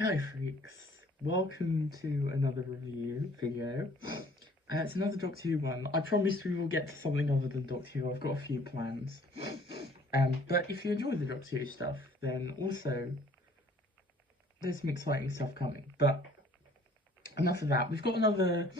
Hello freaks, welcome to another review video. It's another Doctor Who one. I promise we will get to something other than Doctor Who. I've got a few plans. But if you enjoy the Doctor Who stuff, then also there's some exciting stuff coming. But enough of that. We've got another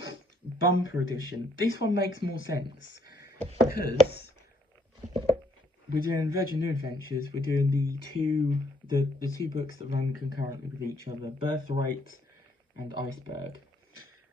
bumper edition. This one makes more sense because we're doing Virgin New Adventures. We're doing the two books that run concurrently with each other, Birthright and Iceberg.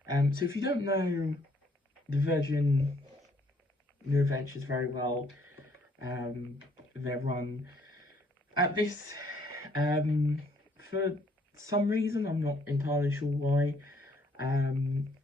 So if you don't know the Virgin New Adventures very well, they're run at this, for some reason, I'm not entirely sure why,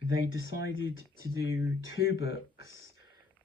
they decided to do two books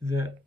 that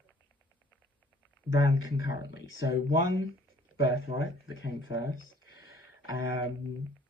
ran concurrently. So one, Birthright, that came first,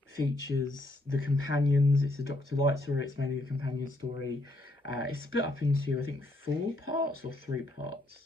features the companions. It's a Dr. Light story. It's mainly a companion story. It's split up into, I think, 4 parts or 3 parts.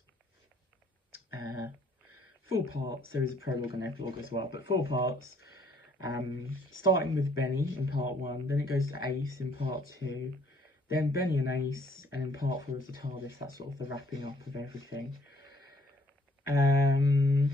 4 parts. There is a prologue and epilogue as well, but 4 parts. Starting with Benny in part 1, then it goes to Ace in part 2, then Benny and Ace, and in part 4 is the TARDIS. That's sort of the wrapping up of everything. And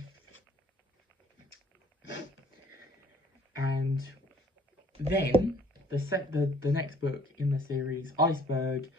then the next book in the series, Iceberg,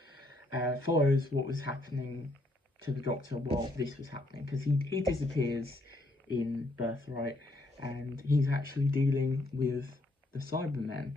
follows what was happening to the Doctor while this was happening, because he disappears in Birthright, and he's actually dealing with the Cybermen.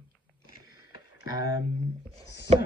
So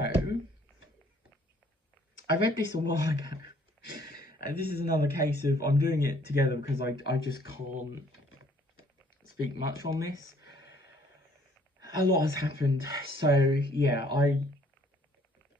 I read this a while ago. And this is another case of I'm doing it together because I just can't speak much on this. A lot has happened, so yeah,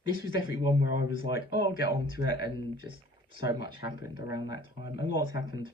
this was definitely one where I was like, oh, I'll get onto it, and just so much happened around that time. A lot's happened.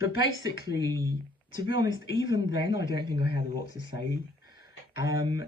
But basically, to be honest, even then I don't think I had a lot to say.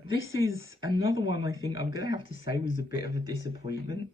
This is another one I think I'm going to have to say was a bit of a disappointment.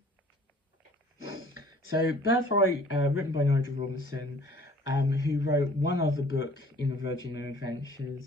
So, Birthright, written by Nigel Robinson, who wrote one other book in the Virgin New Adventures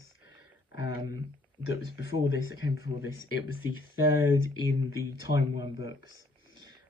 that was before this, that came before this. It was the third in the Time Worm books.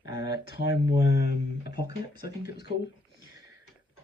Time Worm Apocalypse, I think it was called.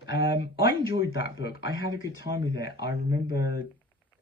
I enjoyed that book. I had a good time with it. I remember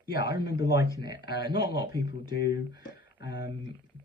liking it. Not a lot of people do,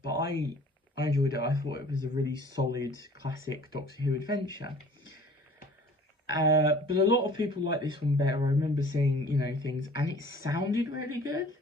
but I enjoyed it. I thought it was a really solid, classic Doctor Who adventure. But a lot of people like this one better. I remember seeing, things, and it sounded really good.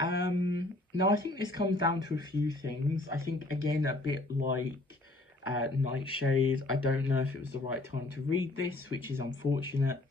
Now, I think this comes down to a few things. I think, again, a bit like Nightshade, I don't know if it was the right time to read this, which is unfortunate.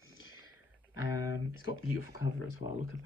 It's got a beautiful cover as well. Look at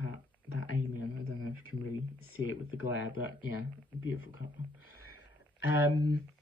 that alien. I don't know if you can really see it with the glare, but yeah, beautiful cover.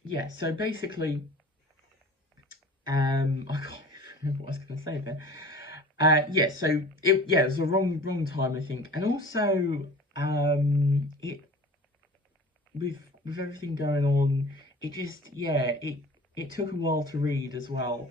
Yeah, so basically, I can't remember what I was going to say there. Yeah, so it was a wrong time, I think, and also it with everything going on, it just it took a while to read as well.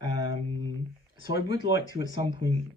So I would like to at some point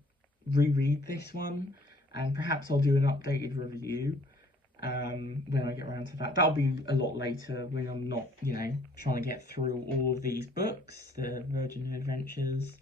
reread this one, and perhaps I'll do an updated review when I get around to that. That'll be a lot later when I'm not, trying to get through all of these books, the Virgin Adventures.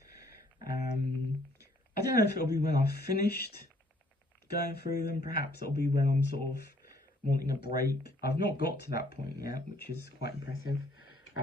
I don't know if it'll be when I've finished going through them. Perhaps it'll be when I'm sort of wanting a break. I've not got to that point yet, which is quite impressive,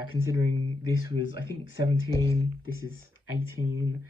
considering this was, I think, 17, this is 18,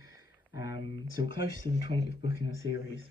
so we're close to the 20th book in the series.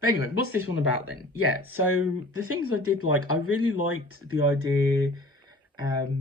But anyway, what's this one about then? Yeah, so the things I did like, I really liked the idea,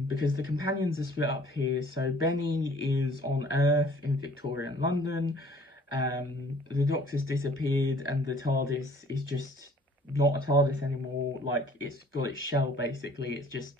because the companions are split up here. So Benny is on Earth in Victorian London, the Doctor's disappeared, and the TARDIS is just not a TARDIS anymore. Like, it's got its shell, basically. It's just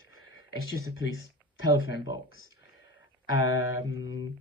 a police telephone box. And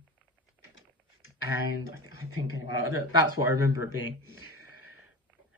I think anyway, that's what I remember it being.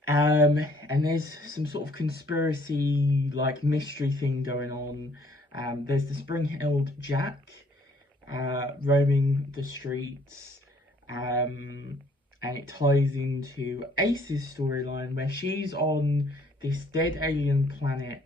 And there's some sort of conspiracy, like, mystery thing going on. There's the spring-heeled Jack roaming the streets, and it ties into Ace's storyline where she's on this dead alien planet,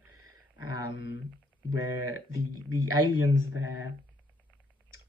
where the aliens there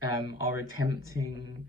are attempting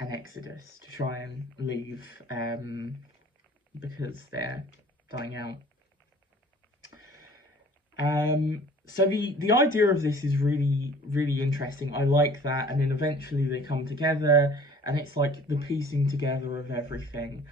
an exodus to try and leave, because they're dying out. So the idea of this is really, really interesting. I like that, and then eventually they come together, and it's like the piecing together of everything.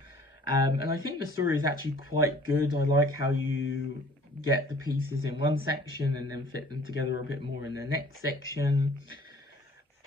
And I think the story is actually quite good. I like how you get the pieces in one section and then fit them together a bit more in the next section.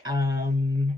To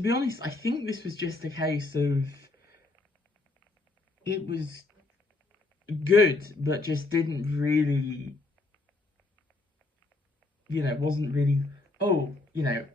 be honest, I think this was just a case of it was good, but just didn't really, wasn't really, oh,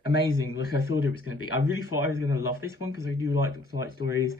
amazing, like I thought it was going to be. I really thought I was going to love this one because I do like Doctor Light stories.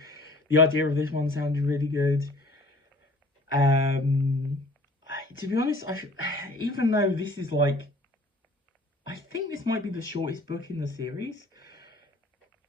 The idea of this one sounded really good. To be honest, even though this is like, I think this might be the shortest book in the series,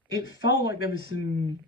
it felt like there was some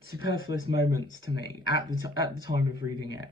superfluous moments to me at the time of reading it.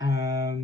I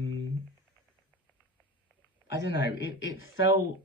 don't know, it felt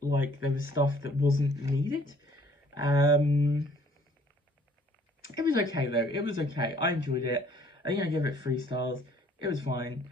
like there was stuff that wasn't needed. It was okay though, it was okay, I enjoyed it. I think I gave it 3 stars, it was fine.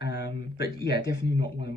But yeah, definitely not one of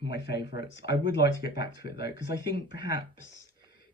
my favourites. I would like to get back to it though, because I think perhaps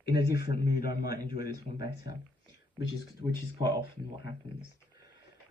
in a different mood I might enjoy this one better, which is quite often what happens.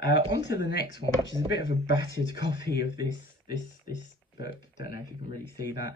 On to the next one, which is a bit of a battered copy of this book. Don't know if you can really see that.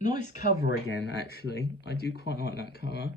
Nice cover again, actually. I do quite like that cover.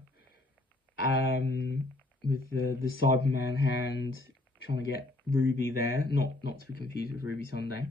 With the Cyberman hand trying to get Ruby there, not to be confused with Ruby Sunday.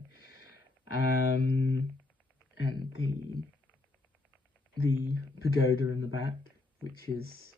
And the pagoda in the back, which is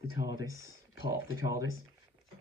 the TARDIS, part of the TARDIS,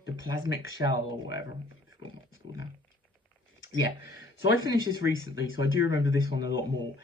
the plasmic shell or whatever it's called now. Yeah, so I finished this recently, so I do remember this one a lot more.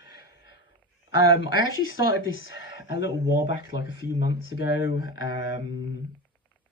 I actually started this a little while back, like a few months ago, and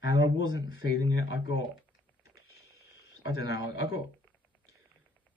I wasn't feeling it. I got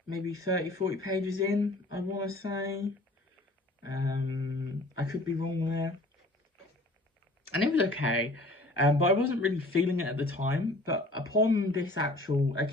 maybe 30-40 pages in, I want to say. I could be wrong there. And it was okay, but I wasn't really feeling it at the time. But upon this actual, I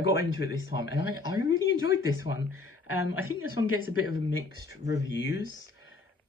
got into it this time, and I really enjoyed this one. I think this one gets a bit of a mixed reviews,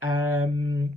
and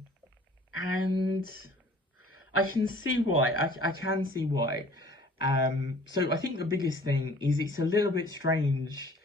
I can see why. I can see why. So I think the biggest thing is it's a little bit strange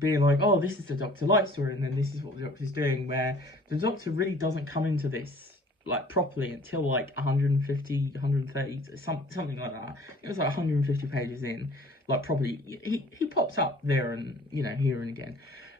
being like, oh, this is the Dr. Light story, and then this is what the Doctor's doing, where the Doctor really doesn't come into this like properly until like 150, 130, something like that. It was like 150 pages in, like probably he pops up there and here and again,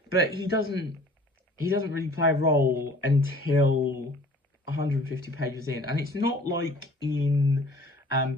but he doesn't really play a role until 150 pages in, and it's not like in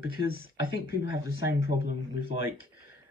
because I think people have the same problem with like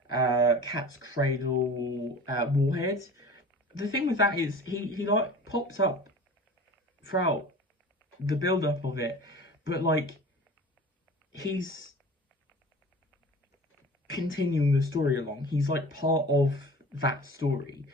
Cat's Cradle, Warhead. The thing with that is he like pops up throughout the build up of it, but like he's continuing the story along. He's like part of that story,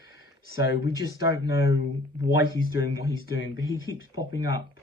so we just don't know why he's doing what he's doing, but he keeps popping up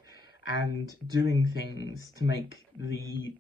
and doing things to make the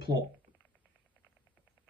plot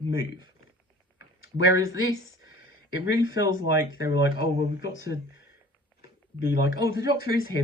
move. Whereas this, it really feels like they were like, oh, well, we've got to be like, oh, the Doctor is here,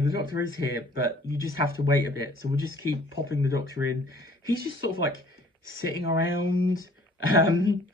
but you just have to wait a bit, so we'll just keep popping the Doctor in. He's just sort of like sitting around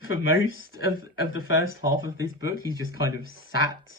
for most of the first half of this book. He's just kind of sat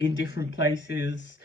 in different places.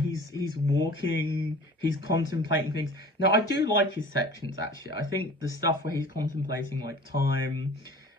He's walking, he's contemplating things. Now, I do like his sections, actually. I think the stuff where he's contemplating, like, time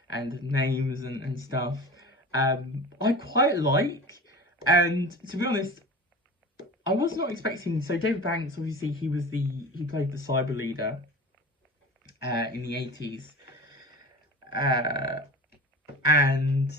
and names and stuff, I quite like. And, to be honest, I was not expecting... So, David Banks, obviously, he played the cyber leader in the 80s. And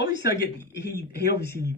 obviously I get he obviously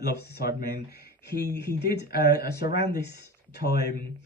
loves the Cybermen. he did so around this time,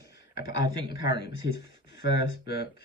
I think apparently it was his first book,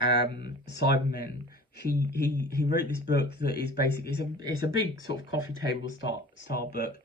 Cybermen. He wrote this book that is basically it's a big sort of coffee table style book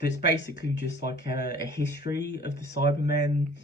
that's basically just like a history of the Cybermen,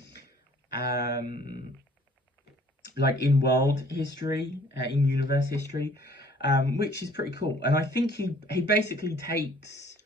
like in world history, in universe history, which is pretty cool. And I think he basically takes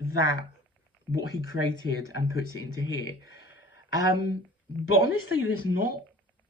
that what he created and puts it into here. But honestly, there's not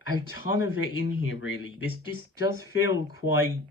a ton of it in here really. This just does feel quite.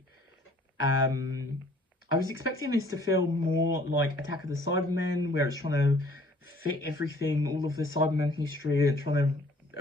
I was expecting this to feel more like Attack of the Cybermen, where it's trying to fit everything, all of the Cybermen history, and trying to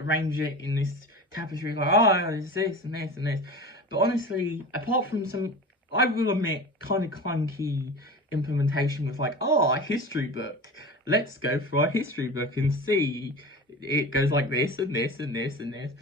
arrange it in this tapestry. Like, oh, there's this and this and this. But honestly, apart from some, I will admit, kind of clunky implementation with like, oh, a history book. Let's go for our history book and see. It goes like this and this and this and this.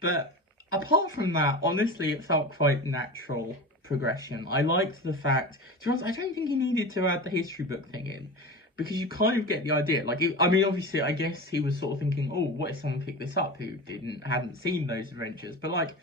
But apart from that, honestly, it felt quite natural progression. I liked the fact, to be honest, I don't think he needed to add the history book thing in, because you kind of get the idea. Like, I mean, obviously, I guess he was sort of thinking, oh, what if someone picked this up who hadn't seen those adventures? But like,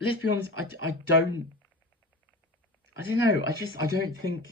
let's be honest, I don't know. I don't think.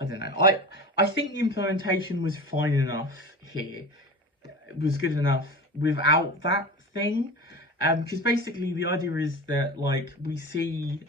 I don't know. I think the implementation was fine enough here. It was good enough without that thing. Because basically the idea is that like we see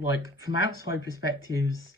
like from outside perspectives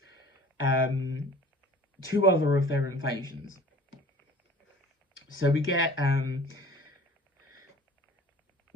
two other of their invasions. So we get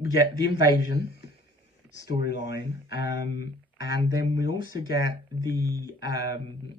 the invasion storyline, and then we also get the 10th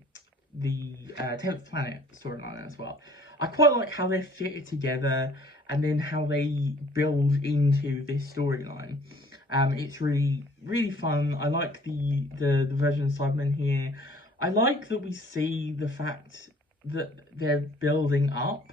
planet storyline as well. I quite like how they fit it together, and then how they build into this storyline. It's really fun. I like the version of Cybermen here. I like that we see the fact that they're building up,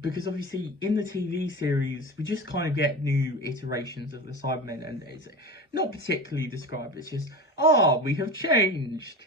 because obviously in the TV series we just kind of get new iterations of the Cybermen, and it's not particularly described. It's just, oh, we have changed.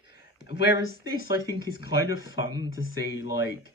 Whereas this, I think, is kind of fun to see, like,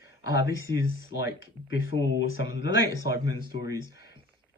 this is, like, before some of the later Cybermen stories,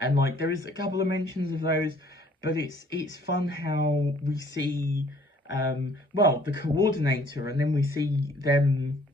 and, like, there is a couple of mentions of those, but it's fun how we see, well, the coordinator, and then we see them,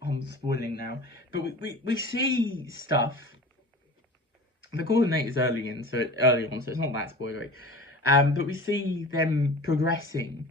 I'm spoiling now, but we see stuff. The coordinator's early on, so it's not that spoilery, but we see them progressing,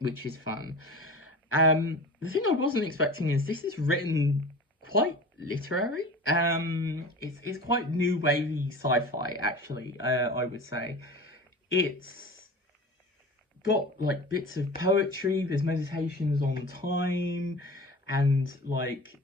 which is fun. The thing I wasn't expecting is this is written quite literary. It's quite new wavy sci-fi, actually, I would say. It's got like bits of poetry, there's meditations on time, and like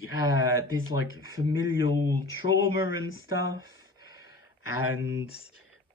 there's like familial trauma and stuff, and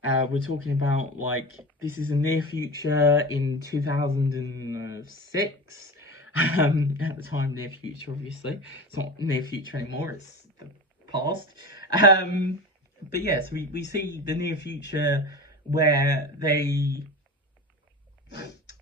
we're talking about like this is a near future in 2006. At the time, near future, obviously it's not near future anymore, it's the past. But yes, we see the near future where they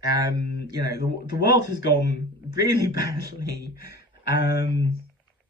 you know, the world has gone really badly.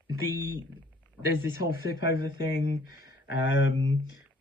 There's this whole flip over thing,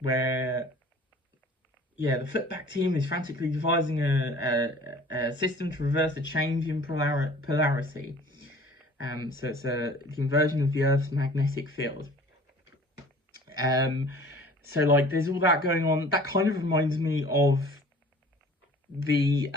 where the Footback team is frantically devising a system to reverse the change in polarity. So it's the inversion of the Earth's magnetic field. So like there's all that going on. That kind of reminds me of the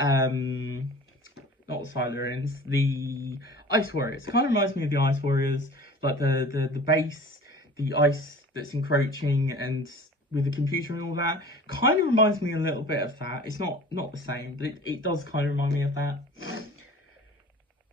not the Silurians, the Ice Warriors. It kind of reminds me of the Ice Warriors, like the base, the ice that's encroaching, and with the computer and all that. Kind of reminds me a little bit of that. It's not the same, but it does kind of remind me of that.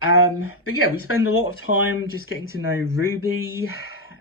But yeah, we spend a lot of time just getting to know Ruby.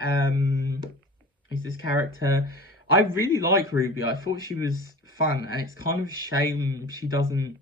Is this character. I really like Ruby. I thought she was fun, and it's kind of a shame she doesn't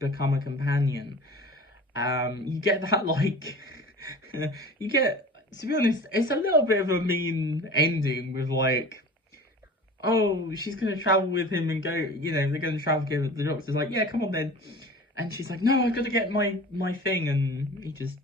become a companion. You get that, like, you get, to be honest, it's a little bit of a mean ending with, like, oh, she's gonna travel with him and go, you know, they're gonna travel together. The doctor's like, yeah, come on then. And she's like, no, I've got to get my thing, and he just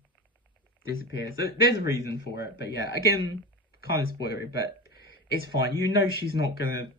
disappears. So there's a reason for it, but yeah, again, kind of spoilery, but it's fine. You know she's not gonna...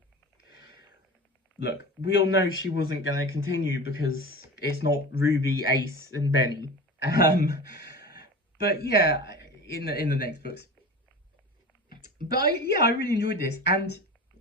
Look, we all know she wasn't gonna continue because it's not Ruby, Ace, and Benny. But yeah, in the next books. But I really enjoyed this, and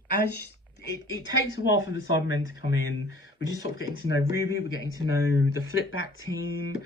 as it takes a while for the Cybermen to come in, we're just sort of getting to know Ruby, we're getting to know the Flipback team,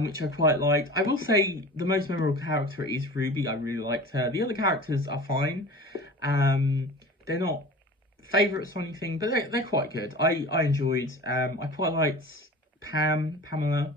which I quite liked. I will say the most memorable character is Ruby. I really liked her. The other characters are fine. They're not favourites or anything, but they're quite good. I enjoyed. I quite liked Pamela.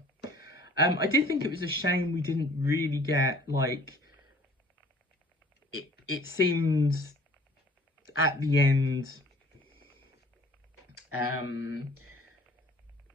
I did think it was a shame we didn't really get, like, it seemed at the end,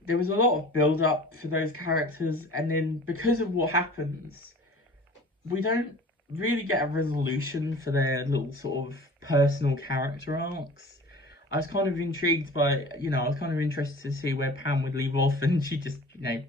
there was a lot of build up for those characters, and then because of what happens, we don't really get a resolution for their little sort of personal character arcs. I was kind of intrigued by, you know, I was kind of interested to see where Pam would leave off, and she just, you know,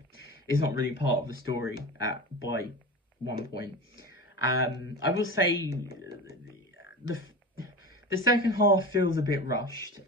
is not really part of the story by one point. I will say the second half feels a bit rushed,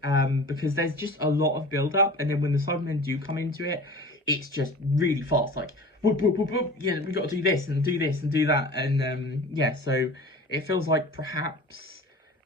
because there's just a lot of build up, and then when the Cybermen do come into it, it's just really fast, like whoop, whoop, whoop, whoop. Yeah, we got to do this and do this and do that, and yeah, so it feels like perhaps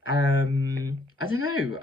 I don't know.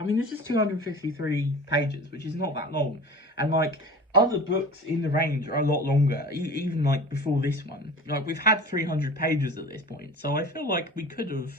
I mean, this is 253 pages, which is not that long, and like other books in the range are a lot longer, even like before this one. Like, we've had 300 pages at this point, so I feel like we could have...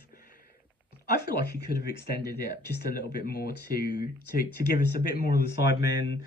I feel like he could have extended it just a little bit more to give us a bit more of the Cybermen,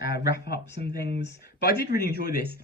wrap up some things. But I did really enjoy this.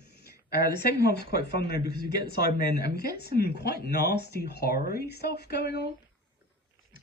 The second half is quite fun though, because we get the Cybermen and we get some quite nasty horror-y stuff going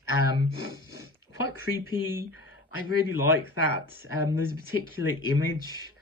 on. Quite creepy. I really like that. There's a particular image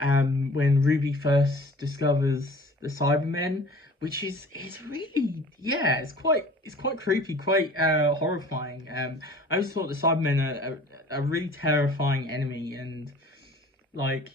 when Ruby first discovers the Cybermen, which is really, yeah, it's quite creepy, quite horrifying. I always thought the Cybermen are a really terrifying enemy, and like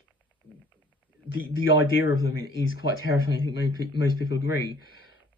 the idea of them is quite terrifying. I think most people agree.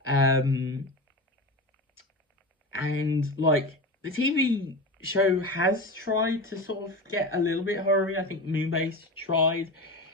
And like the TV show has tried to sort of get a little bit horror-y. I think Moonbase tried,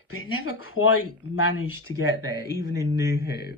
but it never quite managed to get there, even in New Who,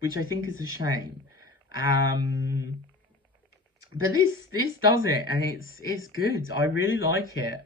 which I think is a shame. But this does it, and it's good. I really like it.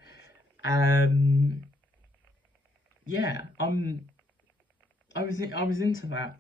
Yeah, I was into that.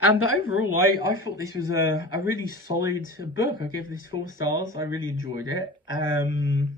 But overall, I thought this was a really solid book. I gave this 4 stars. I really enjoyed it. And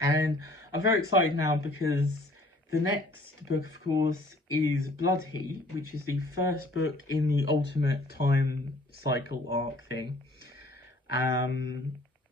I'm very excited now because the next book, of course, is Blood Heat, which is the first book in the Ultimate Time Cycle arc thing,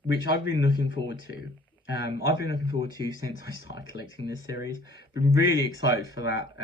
which I've been looking forward to. I've been looking forward to since I started collecting this series. Been really excited for that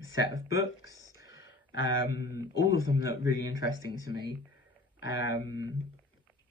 set of books. All of them look really interesting to me.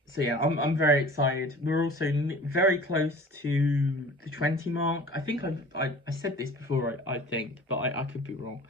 So yeah, I'm very excited. We're also very close to the 20 mark. I think I said this before, I think, but I could be wrong.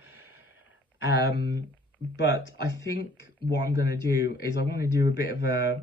But I think what I'm going to do is I want to do a bit of a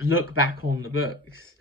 look back on the books,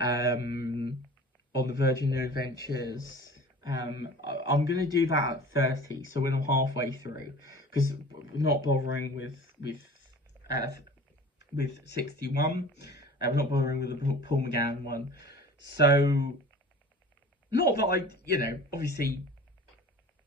on the Virgin New Adventures. I'm going to do that at 30, so when I'm halfway through, because we're not bothering with 61. We're not bothering with the Paul McGann one. So, not that I, you know, obviously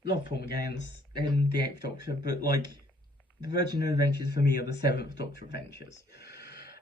love Paul McGann's and the 8th Doctor, but like the Virgin New Adventures for me are the 7th Doctor adventures.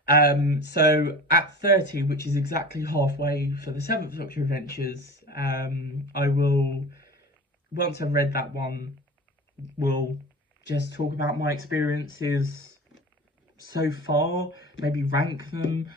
So at 30, which is exactly halfway for the 7th Doctor adventures, I will, once I've read that one, will just talk about my experiences so far, maybe rank them,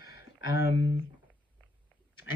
and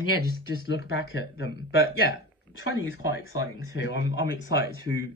yeah, just look back at them. But yeah, 20 is quite exciting too. I'm excited to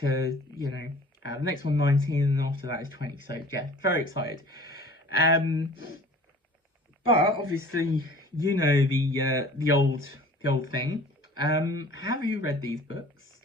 you know, the next one 19, and after that is 20. So yeah, very excited. But obviously, you know the old thing. Have you read these books?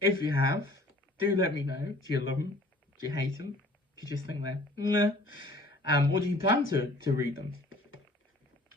If you have, do let me know. Do you love them? Do you hate them? Do you just think they're meh? Or do you plan to read them?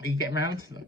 Are you getting around to them?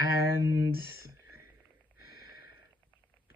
And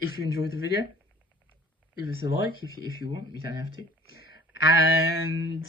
if you enjoyed the video, give us a like if you want. You don't have to. And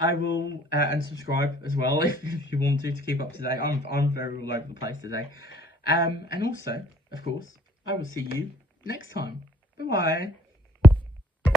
I will and subscribe as well if you want to keep up to date. I'm very all over the place today. And also, of course, I will see you next time. Bye bye.